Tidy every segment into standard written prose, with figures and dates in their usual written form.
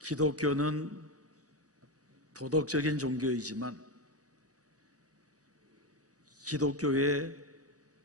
기독교는 도덕적인 종교이지만 기독교의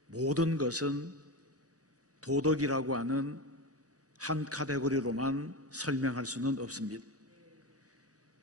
모든 것은 도덕이라고 하는 한 카테고리로만 설명할 수는 없습니다.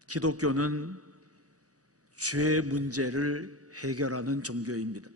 기독교는 죄 문제를 해결하는 종교입니다.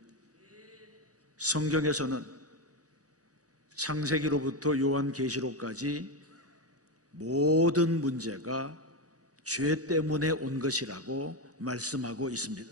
성경에서는 창세기로부터 요한계시록까지 모든 문제가 죄 때문에 온 것이라고 말씀하고 있습니다.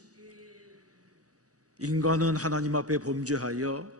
인간은 하나님 앞에 범죄하여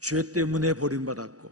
죄 때문에 버림받았고,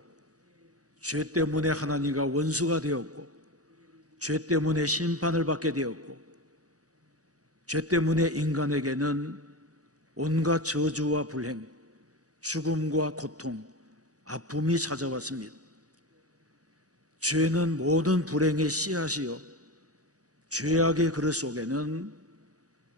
죄 때문에 하나님과 원수가 되었고, 죄 때문에 심판을 받게 되었고, 죄 때문에 인간에게는 온갖 저주와 불행, 죽음과 고통, 아픔이 찾아왔습니다. 죄는 모든 불행의 씨앗이요, 죄악의 그릇 속에는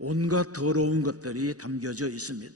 온갖 더러운 것들이 담겨져 있습니다.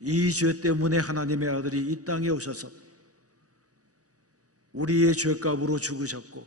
이 죄 때문에 하나님의 아들이 이 땅에 오셔서 우리의 죄값으로 죽으셨고,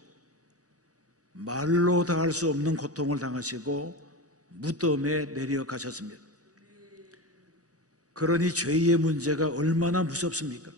말로 다 할 수 없는 고통을 당하시고 무덤에 내려가셨습니다. 그러니 죄의 문제가 얼마나 무섭습니까?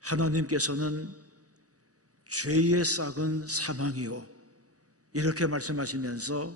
하나님께서는 죄의 싹은 사망이요, 이렇게 말씀하시면서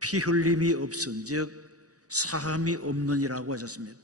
피 흘림이 없은즉 사함이 없느니라고 하셨습니다.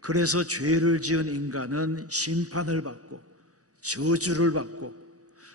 그래서 죄를 지은 인간은 심판을 받고 저주를 받고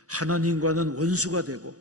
하나님과는 원수가 되고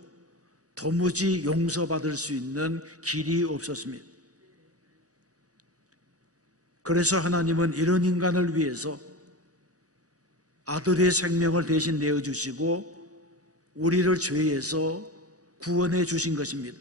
도무지 용서받을 수 있는 길이 없었습니다. 그래서 하나님은 이런 인간을 위해서 아들의 생명을 대신 내어주시고 우리를 죄에서 구원해 주신 것입니다.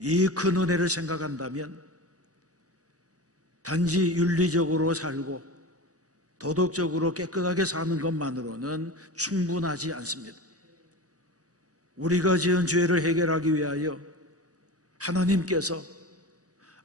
이 큰 은혜를 생각한다면 단지 윤리적으로 살고 도덕적으로 깨끗하게 사는 것만으로는 충분하지 않습니다. 우리가 지은 죄를 해결하기 위하여 하나님께서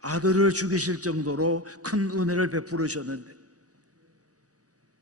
아들을 죽이실 정도로 큰 은혜를 베풀으셨는데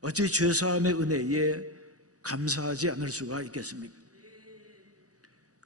어찌 죄사함의 은혜에 감사하지 않을 수가 있겠습니까?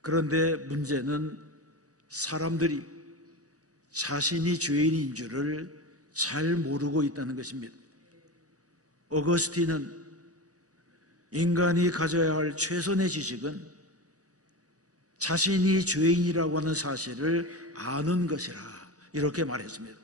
그런데 문제는 사람들이 자신이 죄인인 줄을 잘 모르고 있다는 것입니다. 어거스틴은 인간이 가져야 할 최선의 지식은 자신이 죄인이라고 하는 사실을 아는 것이라, 이렇게 말했습니다.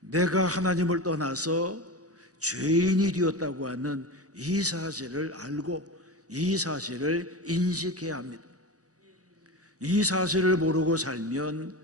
내가 하나님을 떠나서 죄인이 되었다고 하는 이 사실을 알고 이 사실을 인식해야 합니다. 이 사실을 모르고 살면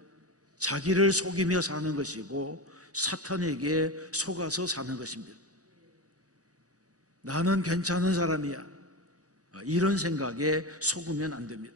자기를 속이며 사는 것이고 사탄에게 속아서 사는 것입니다. 나는 괜찮은 사람이야, 이런 생각에 속으면 안 됩니다.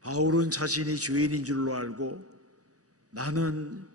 바울은 자신이 죄인인 줄로 알고 나는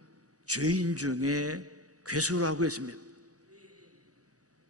죄인 중에 괴수라고 했습니다.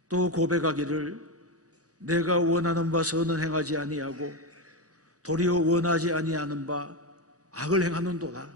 또 고백하기를 내가 원하는 바 선은 행하지 아니하고 도리어 원하지 아니하는 바 악을 행하는도다,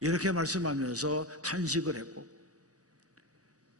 이렇게 말씀하면서 탄식을 했고,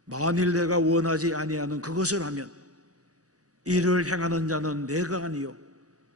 만일 내가 원하지 아니하는 그것을 하면 이를 행하는 자는 내가 아니요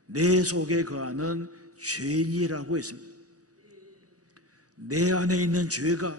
내 속에 거하는 죄인이라고 했습니다. 내 안에 있는 죄가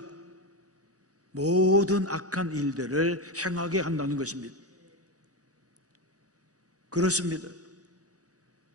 모든 악한 일들을 행하게 한다는 것입니다. 그렇습니다.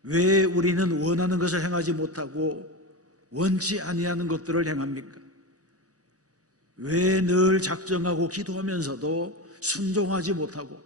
왜 우리는 원하는 것을 행하지 못하고 원치 아니하는 것들을 행합니까? 왜 늘 작정하고 기도하면서도 순종하지 못하고,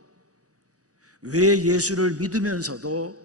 왜 예수를 믿으면서도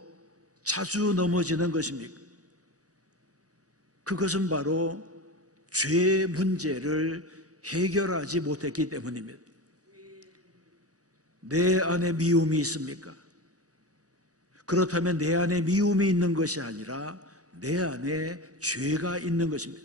자주 넘어지는 것입니까? 그것은 바로 죄 문제를 해결하지 못했기 때문입니다. 내 안에 미움이 있습니까? 그렇다면 내 안에 미움이 있는 것이 아니라 내 안에 죄가 있는 것입니다.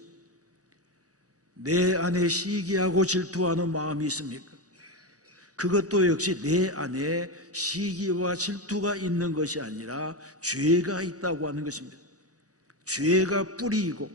내 안에 시기하고 질투하는 마음이 있습니까? 그것도 역시 내 안에 시기와 질투가 있는 것이 아니라 죄가 있다고 하는 것입니다. 죄가 뿌리이고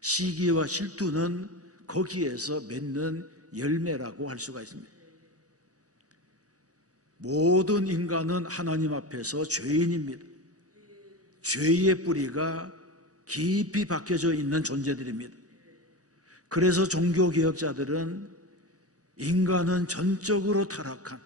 시기와 질투는 거기에서 맺는 열매라고 할 수가 있습니다. 모든 인간은 하나님 앞에서 죄인입니다. 죄의 뿌리가 깊이 박혀져 있는 존재들입니다. 그래서 종교개혁자들은 인간은 전적으로 타락한,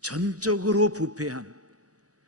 전적으로 부패한,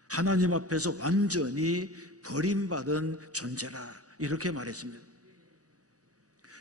하나님 앞에서 완전히 버림받은 존재라 이렇게 말했습니다.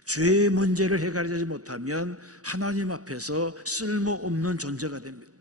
죄의 문제를 해결하지 못하면 하나님 앞에서 쓸모없는 존재가 됩니다.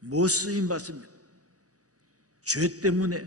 못 쓰임받습니다. 죄 때문에,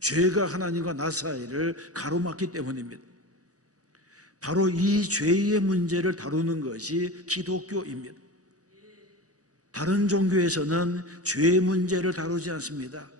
죄가 하나님과 나 사이를 가로막기 때문입니다. 바로 이 죄의 문제를 다루는 것이 기독교입니다. 다른 종교에서는 죄의 문제를 다루지 않습니다.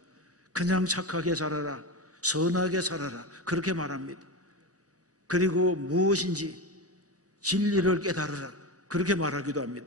그냥 착하게 살아라, 선하게 살아라 그렇게 말합니다. 그리고 무엇인지 진리를 깨달으라 그렇게 말하기도 합니다.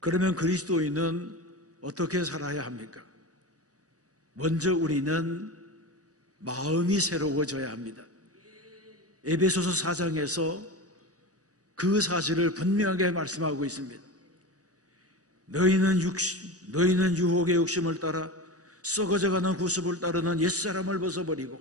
그러면 그리스도인은 어떻게 살아야 합니까? 먼저 우리는 마음이 새로워져야 합니다. 에베소서 4장에서 그 사실을 분명하게 말씀하고 있습니다. 너희는 유혹의 욕심을 따라 썩어져가는 구습을 따르는 옛사람을 벗어버리고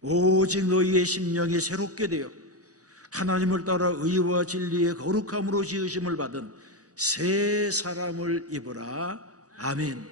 오직 너희의 심령이 새롭게 되어 하나님을 따라 의와 진리의 거룩함으로 지으심을 받은 새 사람을 입으라. 아멘.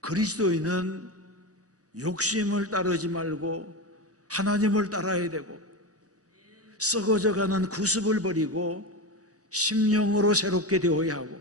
그리스도인은 욕심을 따르지 말고 하나님을 따라야 되고, 썩어져가는 구습을 버리고 심령으로 새롭게 되어야 하고,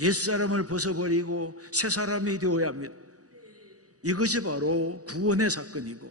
옛사람을 벗어버리고 새 사람이 되어야 합니다. 이것이 바로 구원의 사건이고,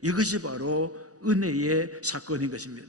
이것이 바로 은혜의 사건인 것입니다.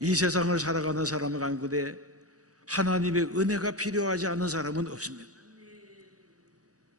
이 세상을 살아가는 사람 가운데 하나님의 은혜가 필요하지 않은 사람은 없습니다.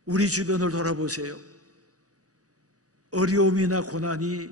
우리 주변을 돌아보세요. 어려움이나 고난이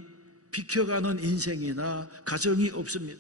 비켜가는 인생이나 가정이 없습니다.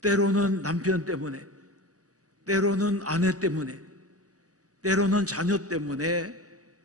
때로는 남편 때문에, 때로는 아내 때문에, 때로는 자녀 때문에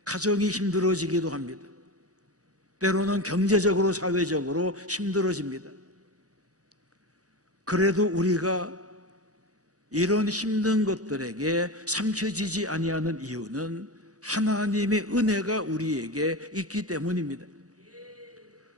가정이 힘들어지기도 합니다. 때로는 경제적으로, 사회적으로 힘들어집니다. 그래도 우리가 이런 힘든 것들에게 삼켜지지 아니하는 이유는 하나님의 은혜가 우리에게 있기 때문입니다.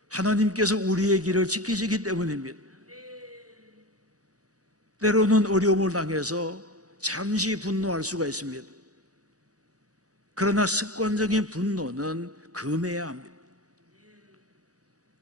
하나님께서 우리의 길을 지키시기 때문입니다. 때로는 어려움을 당해서 잠시 분노할 수가 있습니다. 그러나 습관적인 분노는 금해야 합니다.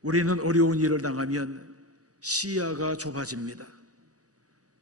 우리는 어려운 일을 당하면 시야가 좁아집니다.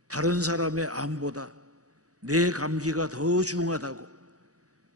다른 사람의 암보다 내 감기가 더 중하다고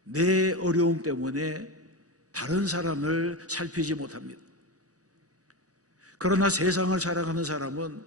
내 어려움 때문에 다른 사람을 살피지 못합니다. 그러나 세상을 살아가는 사람은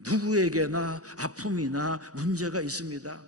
누구에게나 아픔이나 문제가 있습니다.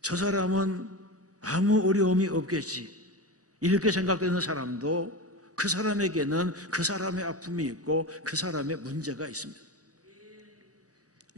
저 사람은 아무 어려움이 없겠지 이렇게 생각되는 사람도 그 사람에게는 그 사람의 아픔이 있고 그 사람의 문제가 있습니다.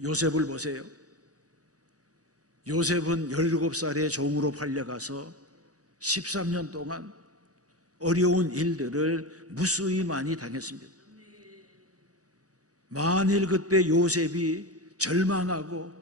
요셉을 보세요. 요셉은 17살에 종으로 팔려가서 13년 동안 어려운 일들을 무수히 많이 당했습니다. 만일 그때 요셉이 절망하고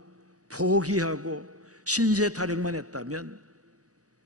포기하고 신세타령만 했다면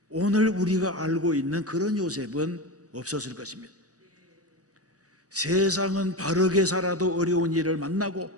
오늘 우리가 알고 있는 그런 요셉은 없었을 것입니다. 세상은 바르게 살아도 어려운 일을 만나고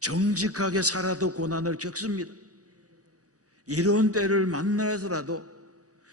정직하게 살아도 고난을 겪습니다. 이런 때를 만나더라도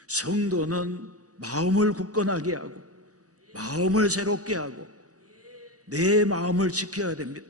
성도는 마음을 굳건하게 하고 마음을 새롭게 하고 내 마음을 지켜야 됩니다.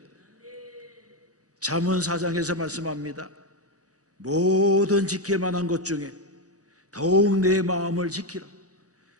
잠언 4장에서 말씀합니다. 모든 지킬 만한 것 중에 더욱 내 마음을 지키라.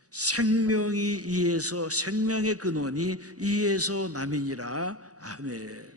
생명이 이에서, 생명의 근원이 이에서 남이니라. 아멘.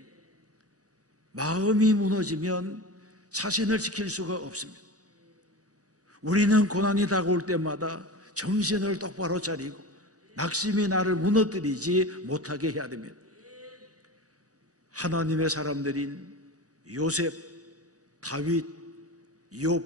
마음이 무너지면 자신을 지킬 수가 없습니다. 우리는 고난이 다가올 때마다 정신을 똑바로 차리고 낙심이 나를 무너뜨리지 못하게 해야 됩니다. 하나님의 사람들인 요셉, 다윗, 욥,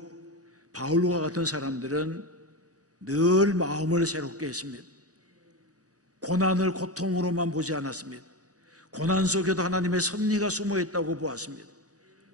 바울과 같은 사람들은 늘 마음을 새롭게 했습니다. 고난을 고통으로만 보지 않았습니다. 고난 속에도 하나님의 섭리가 숨어 있다고 보았습니다.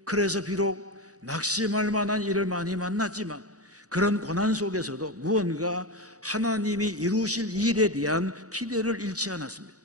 그래서 비록 낙심할 만한 일을 많이 만났지만 그런 고난 속에서도 무언가 하나님이 이루실 일에 대한 기대를 잃지 않았습니다.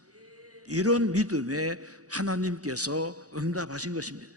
이런 믿음에 하나님께서 응답하신 것입니다.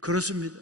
그렇습니다.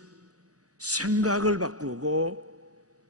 생각을 바꾸고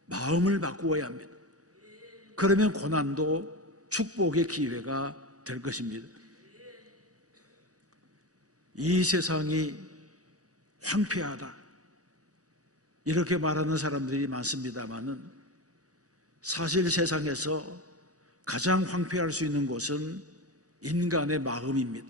마음을 바꾸어야 합니다. 그러면 고난도 축복의 기회가 될 것입니다. 이 세상이 황폐하다 이렇게 말하는 사람들이 많습니다마는 사실 세상에서 가장 황폐할 수 있는 곳은 인간의 마음입니다.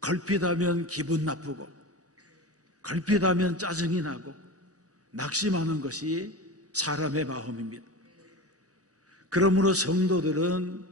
걸핏하면 기분 나쁘고 걸핏하면 짜증이 나고 낙심하는 것이 사람의 마음입니다. 그러므로 성도들은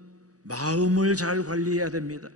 마음을 잘 관리해야 됩니다.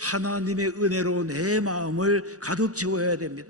하나님의 은혜로 내 마음을 가득 채워야 됩니다.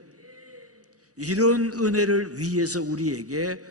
이런 은혜를 위해서 우리에게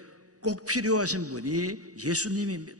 꼭 필요하신 분이 예수님입니다.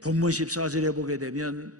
본문 14절에 보게 되면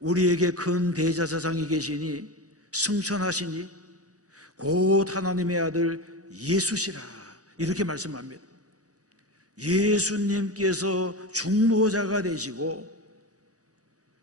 우리에게 큰 대제사장이 계시니 승천하시니 곧 하나님의 아들 예수시라 이렇게 말씀합니다. 예수님께서 중보자가 되시고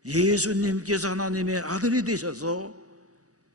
예수님께서 하나님의 아들이 되셔서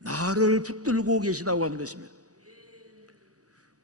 나를 붙들고 계시다고 하는 것입니다.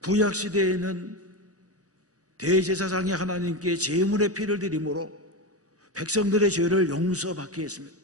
구약시대에는 대제사장이 하나님께 제물의 피를 드림으로 백성들의 죄를 용서받게 했습니다.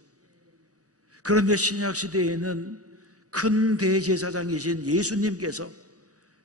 그런데 신약시대에는 큰 대제사장이신 예수님께서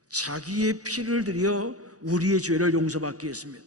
자기의 피를 들여 우리의 죄를 용서받게 했습니다.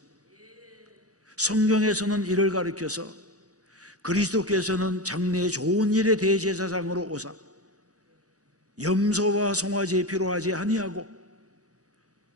성경에서는 이를 가리켜서 그리스도께서는 장래의 좋은 일의 대제사장으로 오사 염소와 송아지의 피로 하지 아니하고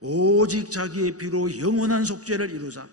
오직 자기의 피로 영원한 속죄를 이루사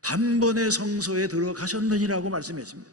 단번에 성소에 들어가셨느니라고 말씀했습니다.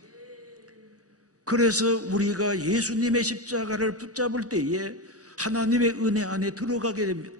그래서 우리가 예수님의 십자가를 붙잡을 때에 하나님의 은혜 안에 들어가게 됩니다.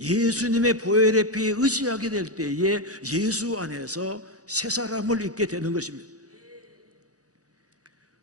예수님의 보혈의 피에 의지하게 될 때에 예수 안에서 새 사람을 입게 되는 것입니다.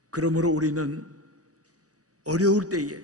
그러므로 우리는 어려울 때에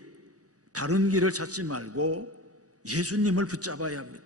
다른 길을 찾지 말고 예수님을 붙잡아야 합니다.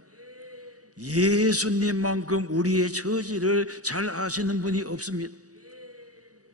예수님만큼 우리의 처지를 잘 아시는 분이 없습니다.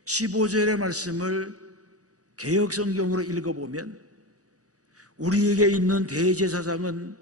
15절의 말씀을 개역성경으로 읽어보면 우리에게 있는 대제사장은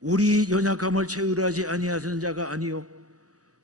우리 연약함을 채우려 하지 아니하시는 자가 아니요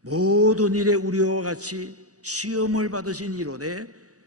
모든 일에 우리와 같이 시험을 받으신 이로되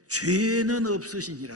죄는 없으시니라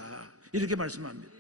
이렇게 말씀합니다.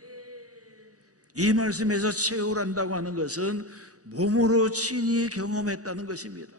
이 말씀에서 채우란다고 하는 것은 몸으로 친히 경험했다는 것입니다.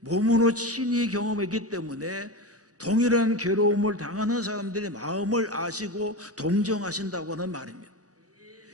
몸으로 친히 경험했기 때문에 동일한 괴로움을 당하는 사람들의 마음을 아시고 동정하신다고 하는 말입니다.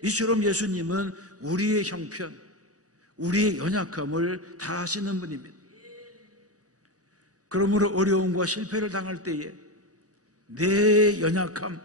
이처럼 예수님은 우리의 형편, 우리의 연약함을 다 아시는 분입니다. 그러므로 어려움과 실패를 당할 때에 내 연약함,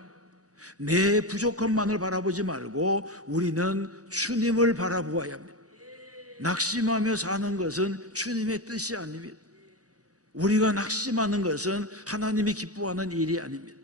내 부족함만을 바라보지 말고 우리는 주님을 바라보아야 합니다. 낙심하며 사는 것은 주님의 뜻이 아닙니다. 우리가 낙심하는 것은 하나님이 기뻐하는 일이 아닙니다.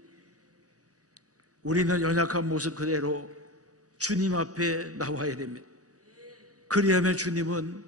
우리는 연약한 모습 그대로 주님 앞에 나와야 됩니다. 그리하면 주님은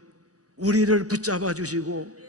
우리를 붙잡아 주시고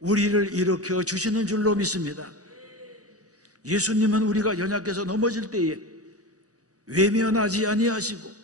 우리를 일으켜 주시는 줄로 믿습니다. 예수님은 우리가 연약해서 넘어질 때에 외면하지 아니하시고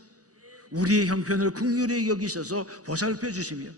우리의 형편을 긍휼히 여기셔서 보살펴 주시며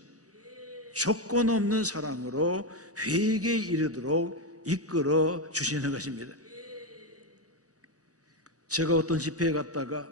조건 없는 사랑으로 회개에 이르도록 이끌어 주시는 것입니다. 제가 어떤 집회에 갔다가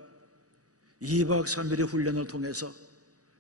2박 3일의 훈련을 통해서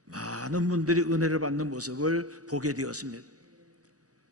많은 분들이 은혜를 받는 모습을 보게 되었습니다.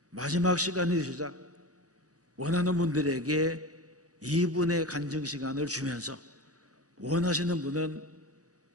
마지막 시간이 되시자 원하는 분들에게 2분의 간증 시간을 주면서 원하시는 분은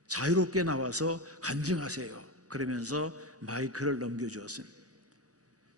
자유롭게 나와서 간증하세요. 그러면서 마이크를 넘겨주었습니다.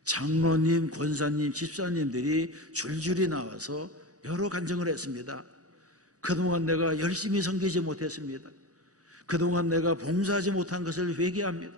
장로님, 권사님, 집사님들이 줄줄이 나와서 여러 간증을 했습니다. 그동안 내가 열심히 섬기지 못했습니다. 그동안 내가 봉사하지 못한 것을 회개합니다.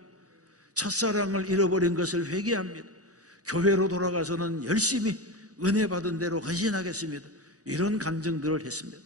첫사랑을 잃어버린 것을 회개합니다. 교회로 돌아가서는 열심히 은혜 받은 대로 헌신하겠습니다. 이런 간증들을 했습니다.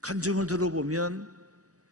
간증을 들어보면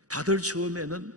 다들 처음에는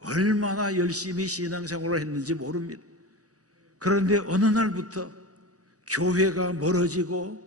얼마나 열심히 신앙생활을 했는지 모릅니다. 그런데 어느 날부터 교회가 멀어지고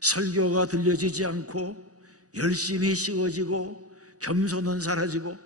설교가 들려지지 않고 열심히 쉬워지고 겸손은 사라지고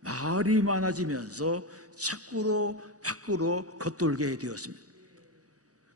말이 많아지면서 자꾸로 밖으로 겉돌게 되었습니다.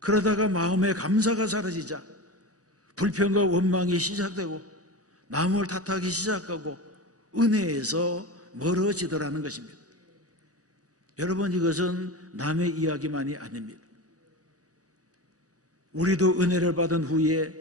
그러다가 마음의 감사가 사라지자 불평과 원망이 시작되고 남을 탓하기 시작하고 은혜에서 멀어지더라는 것입니다. 여러분, 이것은 남의 이야기만이 아닙니다. 우리도 은혜를 받은 후에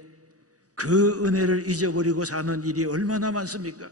그 은혜를 잊어버리고 사는 일이 얼마나 많습니까?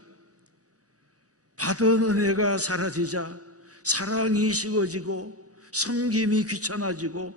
받은 은혜가 사라지자 사랑이 식어지고 섬김이 귀찮아지고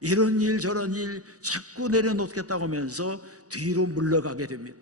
이런 일 저런 일 자꾸 내려놓겠다고 하면서 뒤로 물러가게 됩니다.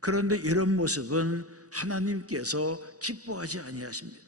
그런데 이런 모습은 하나님께서 기뻐하지 아니하십니다.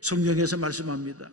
성경에서 말씀합니다.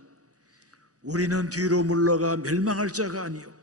우리는 뒤로 물러가 멸망할 자가 아니요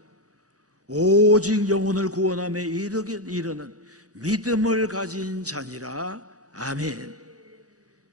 오직 영혼을 구원함에 이르는 믿음을 가진 자니라. 아멘.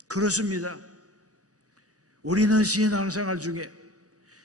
그렇습니다. 우리는 신앙생활 중에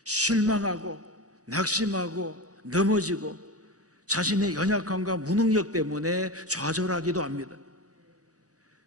실망하고 낙심하고 넘어지고 자신의 연약함과 무능력 때문에 좌절하기도 합니다.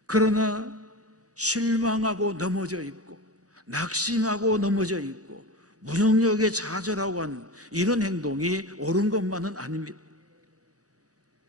그러나 실망하고 넘어져 있고 낙심하고 넘어져 있고 무능력에 좌절하고 하는 이런 행동이 옳은 것만은 아닙니다.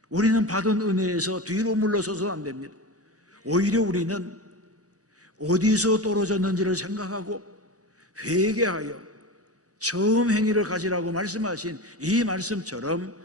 우리는 받은 은혜에서 뒤로 물러서서는 안 됩니다. 오히려 우리는 어디서 떨어졌는지를 생각하고 회개하여 처음 행위를 가지라고 말씀하신 이 말씀처럼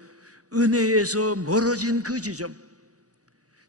은혜에서 멀어진 그 지점,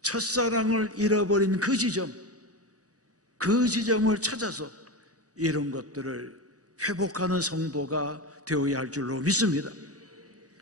첫사랑을 잃어버린 그 지점을 찾아서 이런 것들을 회복하는 성도가 되어야 할 줄로 믿습니다.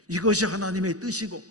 이것이 하나님의 뜻이고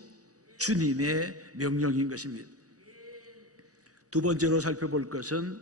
주님의 명령인 것입니다. 두 번째로 살펴볼 것은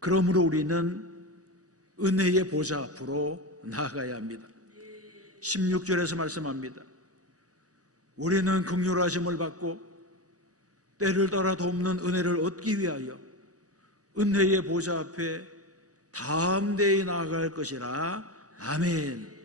그러므로 우리는 은혜의 보좌 앞으로 나아가야 합니다. 16절에서 말씀합니다. 우리는 긍휼하심을 받고 때를 따라 돕는 은혜를 얻기 위하여 은혜의 보좌 앞에 담대히 나아갈 것이라. 아멘.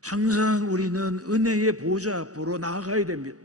항상 우리는 은혜의 보좌 앞으로 나아가야 됩니다.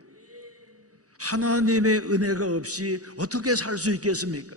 하나님의 은혜가 없이 어떻게 살 수 있겠습니까?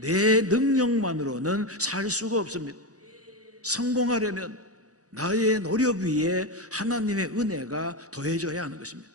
내 능력만으로는 살 수가 없습니다. 성공하려면 나의 노력 위에 하나님의 은혜가 더해져야 하는 것입니다.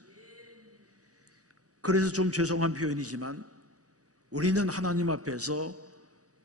그래서 좀 죄송한 표현이지만 우리는 하나님 앞에서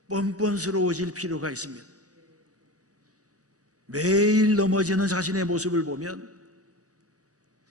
뻔뻔스러워질 필요가 있습니다. 매일 넘어지는 자신의 모습을 보면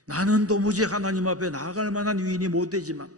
나는 도무지 하나님 앞에 나아갈 만한 위인이 못 되지만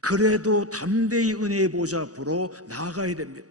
그래도 담대히 은혜의 보좌 앞으로 나아가야 됩니다.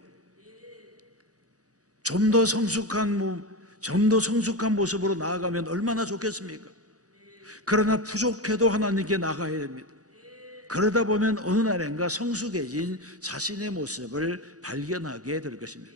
좀 더 성숙한 모습으로 나아가면 얼마나 좋겠습니까? 그러나 부족해도 하나님께 나아가야 됩니다. 그러다 보면 어느 날인가 성숙해진 자신의 모습을 발견하게 될 것입니다.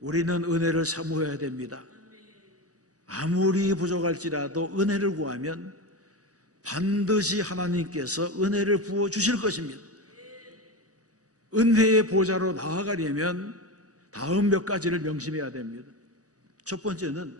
우리는 은혜를 사모해야 됩니다. 아무리 부족할지라도 은혜를 구하면 반드시 하나님께서 은혜를 부어주실 것입니다. 은혜의 보좌로 나아가려면 다음 몇 가지를 명심해야 됩니다. 첫 번째는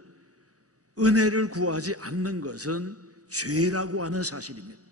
은혜를 구하지 않는 것은 죄라고 하는 사실입니다.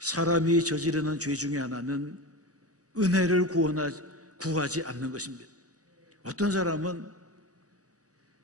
사람이 저지르는 죄 중에 하나는 은혜를 구하지 않는 것입니다. 어떤 사람은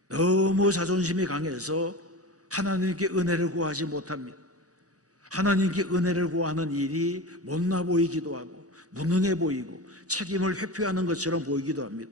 너무 자존심이 강해서 하나님께 은혜를 구하지 못합니다. 하나님께 은혜를 구하는 일이 못나 보이기도 하고 무능해 보이고 책임을 회피하는 것처럼 보이기도 합니다.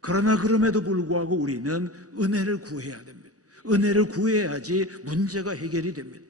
그러나 그럼에도 불구하고 우리는 은혜를 구해야 됩니다. 은혜를 구해야지 문제가 해결이 됩니다.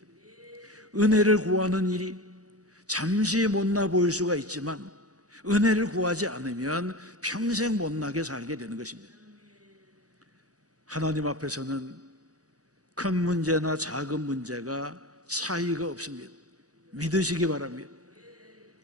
은혜를 구하는 일이 잠시 못나 보일 수가 있지만 은혜를 구하지 않으면 평생 못나게 살게 되는 것입니다. 하나님 앞에서는 큰 문제나 작은 문제가 차이가 없습니다. 믿으시기 바랍니다.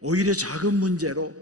오히려 작은 문제로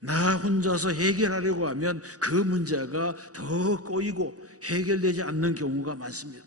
나 혼자서 해결하려고 하면 그 문제가 더 꼬이고 해결되지 않는 경우가 많습니다.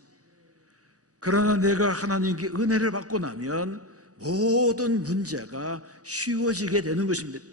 그러나 내가 하나님께 은혜를 받고 나면 모든 문제가 쉬워지게 되는 것입니다.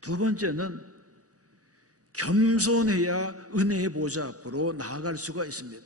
두 번째는 겸손해야 은혜의 보좌 앞으로 나아갈 수가 있습니다.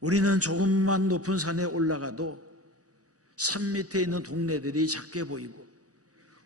우리는 조금만 높은 산에 올라가도 산 밑에 있는 동네들이 작게 보이고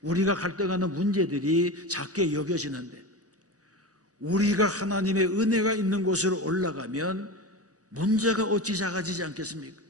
우리가 갈등하는 문제들이 작게 여겨지는데, 우리가 하나님의 은혜가 있는 곳으로 올라가면 문제가 어찌 작아지지 않겠습니까?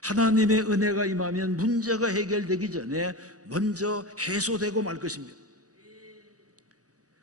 하나님의 은혜가 임하면 문제가 해결되기 전에 먼저 해소되고 말 것입니다.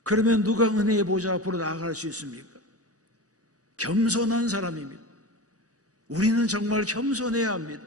그러면 누가 은혜의 보좌 앞으로 나아갈 수 있습니까? 겸손한 사람입니다. 우리는 정말 겸손해야 합니다.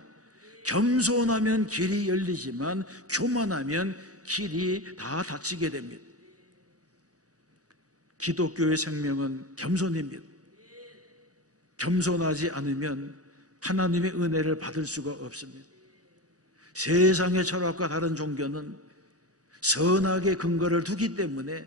겸손하면 길이 열리지만 교만하면 길이 다 닫히게 됩니다. 기독교의 생명은 겸손입니다. 겸손하지 않으면 하나님의 은혜를 받을 수가 없습니다. 세상의 철학과 다른 종교는 선악의 근거를 두기 때문에,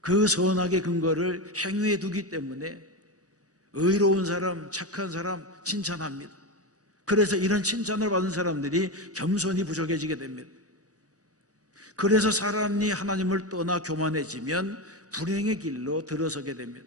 그 선악의 근거를 행위에 두기 때문에 의로운 사람, 착한 사람 칭찬합니다. 그래서 이런 칭찬을 받은 사람들이 겸손이 부족해지게 됩니다. 그래서 사람이 하나님을 떠나 교만해지면 불행의 길로 들어서게 됩니다.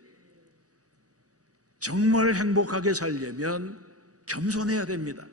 정말 행복하게 살려면 겸손해야 됩니다.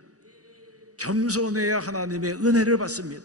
겸손해야 하나님의 은혜를 받습니다.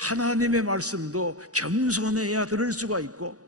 하나님의 말씀도 겸손해야 들을 수가 있고,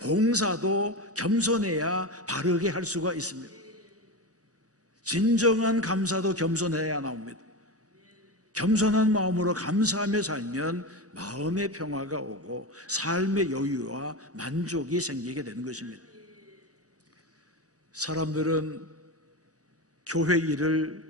봉사도 겸손해야 바르게 할 수가 있습니다. 진정한 감사도 겸손해야 나옵니다. 겸손한 마음으로 감사하며 살면 마음의 평화가 오고 삶의 여유와 만족이 생기게 되는 것입니다. 사람들은 교회 일을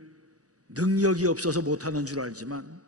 능력이 없어서 못하는 줄 알지만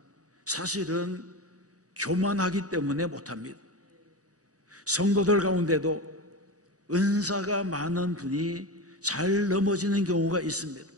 사실은 교만하기 때문에 못합니다. 성도들 가운데도 은사가 많은 분이 잘 넘어지는 경우가 있습니다.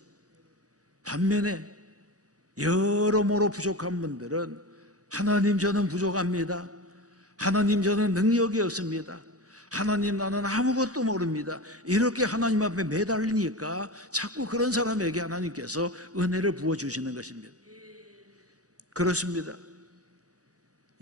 반면에 여러모로 부족한 분들은 하나님, 저는 부족합니다. 하나님, 저는 능력이 없습니다. 하나님, 나는 아무것도 모릅니다. 이렇게 하나님 앞에 매달리니까 자꾸 그런 사람에게 하나님께서 은혜를 부어주시는 것입니다. 그렇습니다.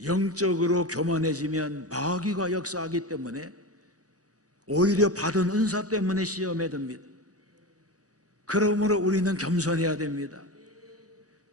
영적으로 교만해지면 마귀가 역사하기 때문에 오히려 받은 은사 때문에 시험에 듭니다. 그러므로 우리는 겸손해야 됩니다.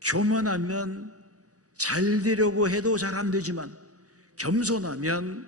교만하면 잘 되려고 해도 잘 안 되지만 겸손하면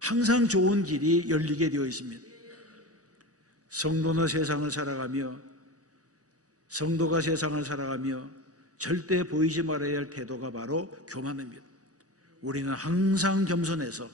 항상 좋은 길이 열리게 되어 있습니다. 성도가 세상을 살아가며 절대 보이지 말아야 할 태도가 바로 교만입니다. 우리는 항상 겸손해서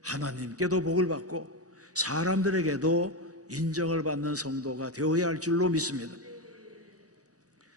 하나님께도 복을 받고 사람들에게도 인정을 받는 성도가 되어야 할 줄로 믿습니다.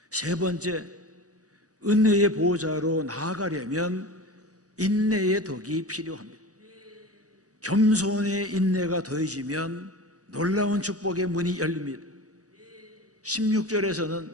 세 번째, 은혜의 보호자로 나아가려면 인내의 덕이 필요합니다. 겸손의 인내가 더해지면 놀라운 축복의 문이 열립니다. 16절에서는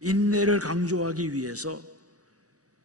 인내를 강조하기 위해서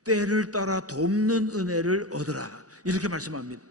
때를 따라 돕는 은혜를 얻으라, 이렇게 말씀합니다.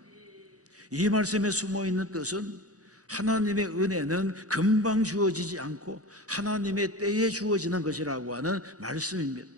이 말씀에 숨어있는 뜻은 하나님의 은혜는 금방 주어지지 않고 하나님의 때에 주어지는 것이라고 하는 말씀입니다.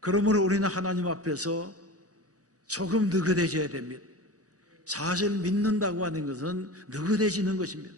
그러므로 우리는 하나님 앞에서 조금 느긋해져야 됩니다. 사실 믿는다고 하는 것은 느긋해지는 것입니다.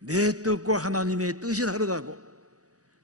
내 뜻과 하나님의 뜻이 다르다고,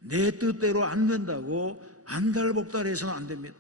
내 뜻대로 안 된다고 안달복달해서는 안 됩니다.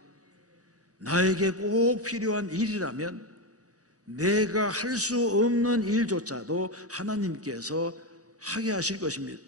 나에게 꼭 필요한 일이라면 내가 할 수 없는 일조차도 하나님께서 하게 하실 것입니다.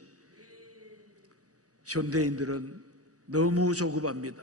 현대인들은 너무 조급합니다.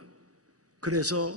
그래서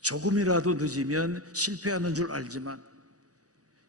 조금이라도 늦으면 실패하는 줄 알지만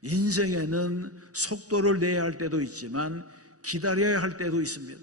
인생에는 속도를 내야 할 때도 있지만 기다려야 할 때도 있습니다.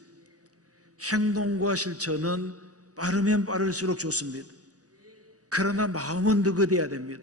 행동과 실천은 빠르면 빠를수록 좋습니다. 그러나 마음은 느긋해야 됩니다.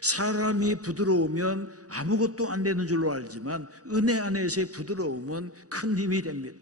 사람이 부드러우면 아무것도 안 되는 줄로 알지만 은혜 안에서의 부드러움은 큰 힘이 됩니다.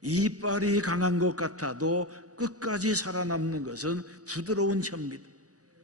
이빨이 강한 것 같아도 끝까지 살아남는 것은 부드러운 혀입니다.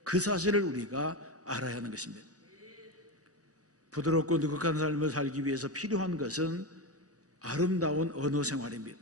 그 사실을 우리가 알아야 하는 것입니다. 부드럽고 느긋한 삶을 살기 위해서 필요한 것은 아름다운 언어 생활입니다.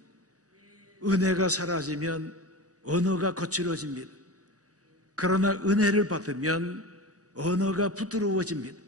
은혜가 사라지면 언어가 거칠어집니다. 그러나 은혜를 받으면 언어가 부드러워집니다.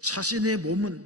자신의 몸은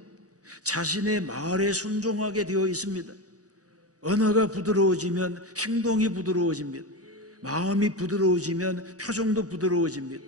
자신의 말에 순종하게 되어 있습니다. 언어가 부드러워지면 행동이 부드러워집니다. 마음이 부드러워지면 표정도 부드러워집니다.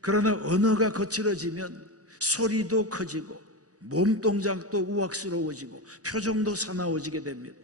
그러나 언어가 거칠어지면 소리도 커지고 몸동작도 우악스러워지고 표정도 사나워지게 됩니다.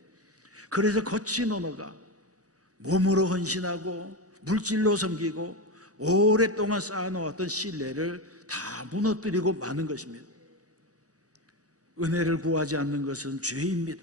그래서 거친 언어가 몸으로 헌신하고 물질로 섬기고 오랫동안 쌓아놓았던 신뢰를 다 무너뜨리고 마는 것입니다. 은혜를 구하지 않는 것은 죄입니다.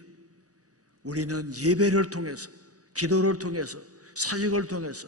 우리는 예배를 통해서, 기도를 통해서, 사역을 통해서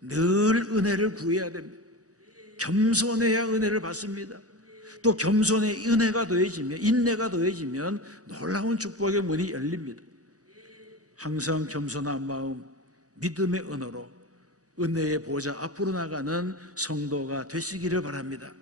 늘 은혜를 구해야 됩니다. 겸손해야 은혜를 받습니다. 또 겸손의 은혜가 더해지면, 인내가 더해지면 놀라운 축복의 문이 열립니다. 항상 겸손한 마음, 믿음의 언어로 은혜의 보좌 앞으로 나가는 성도가 되시기를 바랍니다.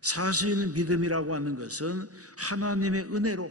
사실 믿음이라고 하는 것은 하나님의 은혜로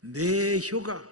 내 혀가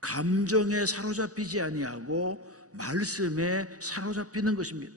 감정에 사로잡히지 아니하고 말씀에 사로잡히는 것입니다.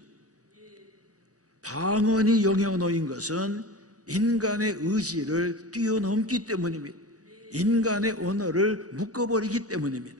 방언이 영에 놓인 것은 인간의 의지를 뛰어넘기 때문입니다. 인간의 언어를 묶어버리기 때문입니다.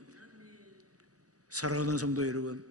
사랑하는 성도 여러분,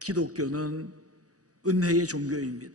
기독교는 은혜의 종교입니다.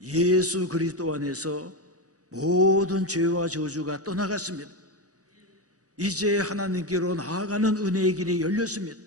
예수 그리스도 안에서 모든 죄와 저주가 떠나갔습니다. 이제 하나님께로 나아가는 은혜의 길이 열렸습니다.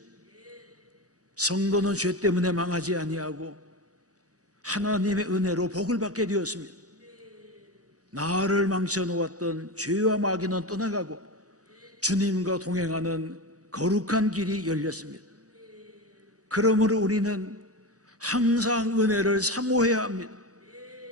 성도는 죄 때문에 망하지 아니하고 하나님의 은혜로 복을 받게 되었습니다. 나를 망쳐놓았던 죄와 마귀는 떠나가고 주님과 동행하는 거룩한 길이 열렸습니다. 그러므로 우리는 항상 은혜를 사모해야 합니다.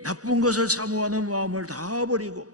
나쁜 것을 사모하는 마음을 다 버리고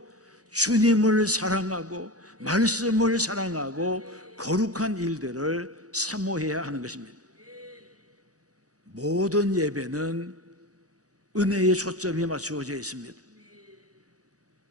주님을 사랑하고 말씀을 사랑하고 거룩한 일들을 사모해야 하는 것입니다. 모든 예배는 은혜의 초점이 맞추어져 있습니다.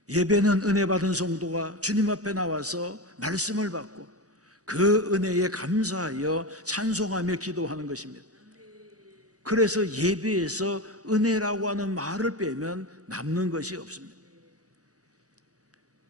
예배는 은혜 받은 성도가 주님 앞에 나와서 말씀을 받고 그 은혜에 감사하여 찬송하며 기도하는 것입니다. 그래서 예배에서 은혜라고 하는 말을 빼면 남는 것이 없습니다.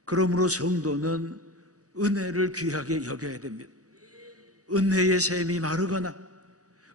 그러므로 성도는 은혜를 귀하게 여겨야 됩니다. 은혜의 샘이 마르거나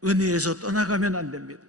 은혜에서 떠나가면 안 됩니다.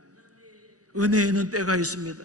은혜에는 때가 있습니다.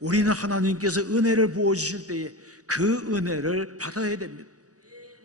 우리는 하나님께서 은혜를 부어주실 때에 그 은혜를 받아야 됩니다.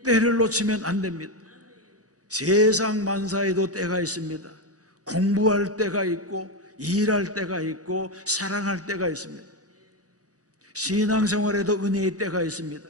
때를 놓치면 안 됩니다. 세상 만사에도 때가 있습니다. 공부할 때가 있고 일할 때가 있고 사랑할 때가 있습니다. 신앙생활에도 은혜의 때가 있습니다.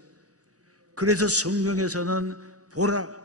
그래서 성경에서는 보라,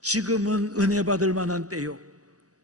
지금은 은혜 받을 만한 때요,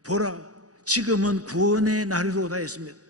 보라, 지금은 구원의 날이로다 했습니다.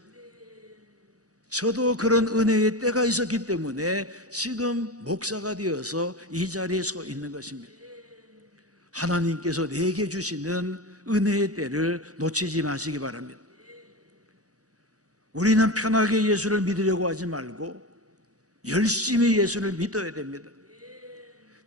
저도 그런 은혜의 때가 있었기 때문에 지금 목사가 되어서 이 자리에 서 있는 것입니다. 하나님께서 내게 주시는 은혜의 때를 놓치지 마시기 바랍니다. 우리는 편하게 예수를 믿으려고 하지 말고 열심히 예수를 믿어야 됩니다.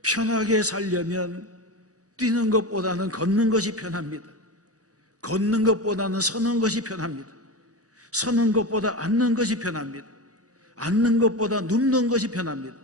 편하게 살려면 뛰는 것보다는 걷는 것이 편합니다. 걷는 것보다는 서는 것이 편합니다. 서는 것보다 앉는 것이 편합니다. 앉는 것보다 눕는 것이 편합니다.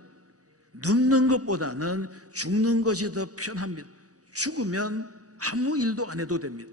눕는 것보다는 죽는 것이 더 편합니다. 죽으면 아무 일도 안 해도 됩니다.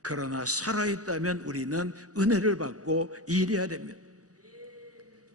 그러나 살아있다면 우리는 은혜를 받고 일해야 됩니다.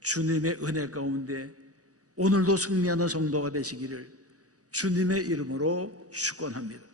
주님의 은혜 가운데 오늘도 승리하는 성도가 되시기를 주님의 이름으로 축원합니다.